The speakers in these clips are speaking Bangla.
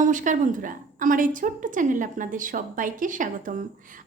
নমস্কার বন্ধুরা, আমার এই ছোট্ট চ্যানেলে আপনাদের সবাইকে স্বাগতম।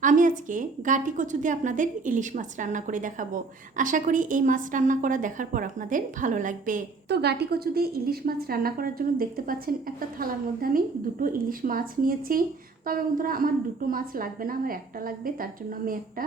আমি আজকে গাটি কচু দিয়ে আপনাদের ইলিশ মাছ রান্না করে দেখাবো। আশা করি এই মাছ রান্না করা দেখার পর আপনাদের ভালো লাগবে। তো গাটি কচু দিয়ে ইলিশ মাছ রান্না করার জন্য দেখতে পাচ্ছেন একটা থালার মধ্যে আমি দুটো ইলিশ মাছ নিয়েছি। তবে বন্ধুরা আমার দুটো মাছ লাগবে না, আমার একটা লাগবে, তার জন্য আমি একটা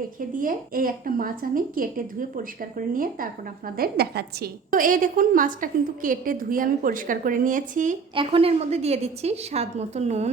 রেখে দিয়ে এই একটা মাছ আমি কেটে ধুয়ে পরিষ্কার করে নিয়ে তারপর আপনাদের দেখাচ্ছি। তো এই দেখুন মাছটা কিন্তু কেটে ধুয়ে আমি পরিষ্কার করে নিয়েছি। এখন এর মধ্যে দিয়ে দিচ্ছি স্বাদ মতো নুন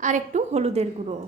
আর একটু হলুদের গুঁড়ো।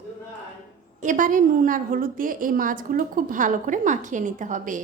এবারে নুন আর হলুদ দিয়ে এই মাছগুলো খুব ভালো করে মাখিয়ে নিতে হবে।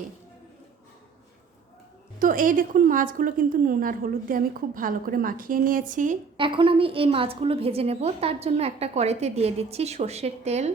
তো এই দেখুন মাছগুলো কিন্তু নুন আর হলুদ দিয়ে আমি খুব ভালো করে মাখিয়ে নিয়েছি। এখন আমি এই মাছগুলো ভেজে নেব। তার জন্য একটা কড়াইতে দিয়ে দিচ্ছি সর্ষের তেল।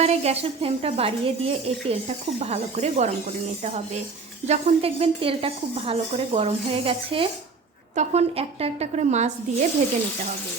এবারে গ্যাসের ফ্লেমটা বাড়িয়ে দিয়ে এই তেলটা খুব ভালো করে গরম করে নিতে হবে। যখন দেখবেন তেলটা খুব ভালো করে গরম হয়ে গেছে তখন একটা একটা করে মাছ দিয়ে ভেজে নিতে হবে।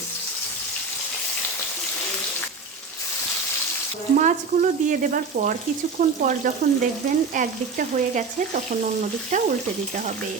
মাছগুলো দিয়ে দেবার পর কিছুক্ষণ পর যখন দেখবেন একদিকটা হয়ে গেছে তখন অন্য দিকটা উল্টে দিতে হবে।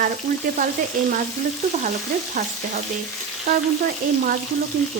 আর উল্টে পাল্টে এই মাছগুলো একটু ভালো করে ভাজতে হবে। তবে বন্ধুরা এই মাছগুলো কিন্তু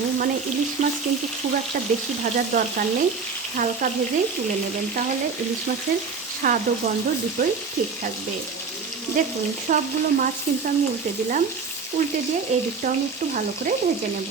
ইলিশ মাছ কিন্তু খুব একটা বেশি ভাজার দরকার নেই, হালকা ভেজেই তুলে নেবেন, তাহলে ইলিশ মাছের স্বাদ ও গন্ধ দুটোই ঠিক থাকবে। দেখুন সবগুলো মাছ কিন্তু আমি উল্টে দিলাম। উল্টে দিয়ে এই দিকটাও আমি একটু ভালো করে ভেজে নেব।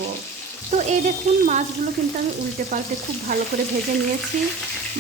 তো এই দেখুন মাছগুলো কিন্তু আমি উল্টে পাল্টে খুব ভালো করে ভেজে নিয়েছি।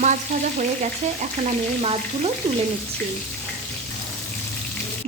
মাছ ভাজা হয়ে গেছে, এখন আমি এই মাছগুলো তুলে নিচ্ছি।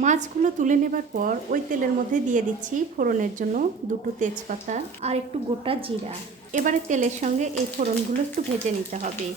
মাছগুলো তুলে নেবার পর ওই তেলের মধ্যে দিয়ে দিচ্ছি ফোড়নের জন্য দুটো তেজপাতা আর একটু গোটা জিরা। এবারে তেলের সঙ্গে এই ফোড়নগুলো একটু ভেজে নিতে হবে।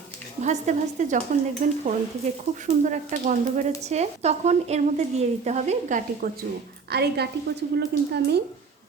ভাজতে ভাজতে যখন দেখবেন ফোড়ন থেকে খুব সুন্দর একটা গন্ধ বেরোচ্ছে তখন এর মধ্যে দিয়ে দিতে হবে গাটি কচু। আর এই গাটি কচুগুলো কিন্তু আমি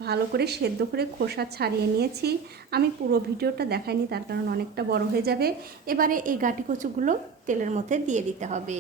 ভালো করে সেদ্ধ করে খোসা ছাড়িয়ে নিয়েছি। আমি পুরো ভিডিওটা দেখাইনি, তার কারণ অনেকটা বড় হয়ে যাবে। এবারে এই গাটি কচুগুলো তেলের মধ্যে দিয়ে দিতে হবে।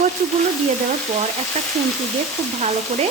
কচুগুলো দিয়ে দেওয়ার পর একটা খুন্তি দিয়ে খুব ভালো করে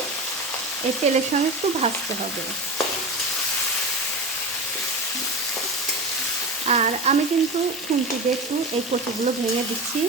এই তেলের সঙ্গে একটু ভাজতে হবে। আর আমি কিন্তু খুন্তি দিয়ে একটু এই কচুগুলো ভেঙে দিচ্ছি,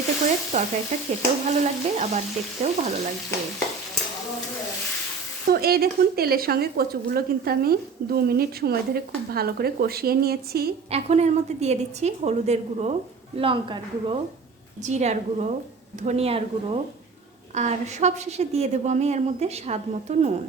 এতে করে তরকারিটা খেতেও ভালো লাগবে আবার দেখতেও ভালো লাগবে। তো এই দেখুন তেলের সঙ্গে কচুগুলো কিন্তু আমি 2 মিনিট সময় ধরে খুব ভালো করে কষিয়ে নিয়েছি। এখন এর মধ্যে দিয়ে দিচ্ছি হলুদের গুঁড়ো, লঙ্কার গুঁড়ো, জিরার গুঁড়ো, ধনিয়ার গুঁড়ো আর সবশেষে দিয়ে দেবো আমি এর মধ্যে স্বাদ মতো নুন।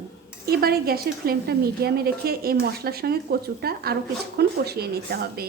এবারে গ্যাসের ফ্লেমটা মিডিয়ামে রেখে এই মশলার সঙ্গে কচুটা আরও কিছুক্ষণ কষিয়ে নিতে হবে।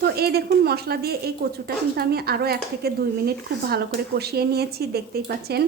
তো এই দেখুন মশলা দিয়ে এই কচুটা কিন্তু আমি আরও 1 থেকে 2 মিনিট খুব ভালো করে কষিয়ে নিয়েছি। দেখতেই পাচ্ছেন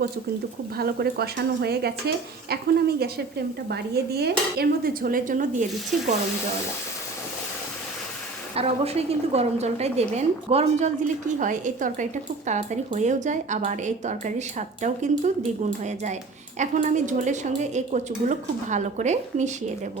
কচু কিন্তু খুব ভালো করে কষানো হয়ে গেছে। এখন আমি গ্যাসের ফ্লেমটা বাড়িয়ে দিয়ে এর মধ্যে ঝোলের জন্য দিয়ে দিচ্ছি গরম জল। আর অবশ্যই কিন্তু গরম জলটাই দেবেন। গরম জল দিলে কি হয়, এই তরকারিটা খুব তাড়াতাড়ি হয়েও যায়, আবার এই তরকারির স্বাদটাও কিন্তু দ্বিগুণ হয়ে যায়। এখন আমি ঝোলের সঙ্গে এই কচুগুলো খুব ভালো করে মিশিয়ে দেব।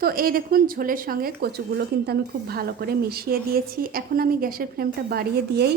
তো এই দেখুন ঝোলের সঙ্গে কচুগুলো কিন্তু আমি খুব ভালো করে মিশিয়ে দিয়েছি। এখন আমি গ্যাসের ফ্লেমটা বাড়িয়ে দিয়েই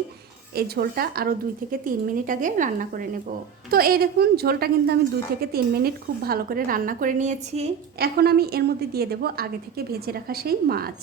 এই ঝোলটা আরও 2 থেকে 3 মিনিট আগে রান্না করে নেব। তো এই দেখুন ঝোলটা কিন্তু আমি 2 থেকে 3 মিনিট খুব ভালো করে রান্না করে নিয়েছি। এখন আমি এর মধ্যে দিয়ে দেব আগে থেকে ভেজে রাখা সেই মাছ।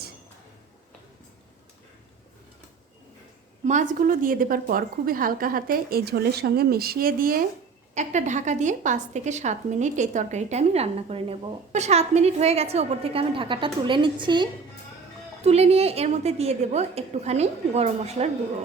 মাছগুলো দিয়ে দেবার পর খুবই হালকা হাতে এই ঝোলের সঙ্গে মিশিয়ে দিয়ে একটা ঢাকা দিয়ে 5 থেকে 7 মিনিট এই তরকারিটা আমি রান্না করে নেব। তো 7 মিনিট হয়ে গেছে, ওপর থেকে আমি ঢাকাটা তুলে নিচ্ছি। তুলে নিয়ে এর মধ্যে দিয়ে দেব একটুখানি গরম মশলার গুঁড়ো।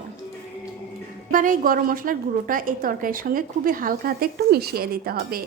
এবার এই গরম মশলার গুঁড়োটা এই তরকারির সঙ্গে খুবই হালকা হাতে একটু মিশিয়ে দিতে হবে।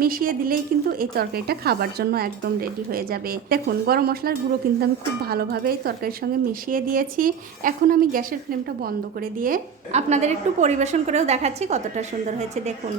মিশিয়ে দিলেই কিন্তু এই তরকারিটা খাবার জন্য একদম রেডি হয়ে যাবে। দেখুন গরম মশলার গুঁড়ো কিন্তু আমি খুব ভালোভাবে এই তরকারির সঙ্গে মিশিয়ে দিয়েছি। এখন আমি গ্যাসের ফ্লেমটা বন্ধ করে দিয়ে আপনাদের একটু পরিবেশন করেও দেখাচ্ছি কতটা সুন্দর হয়েছে। দেখুন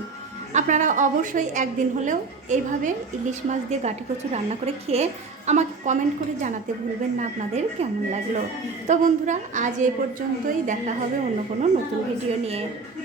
আপনারা অবশ্যই একদিন হলেও এইভাবে ইলিশ মাছ দিয়ে গাটি কচু রান্না করে খেয়ে আমাকে কমেন্ট করে জানাতে ভুলবেন না আপনাদের কেমন লাগলো। তো বন্ধুরা আজ এই পর্যন্তই, দেখা হবে অন্য কোনো নতুন ভিডিও নিয়ে।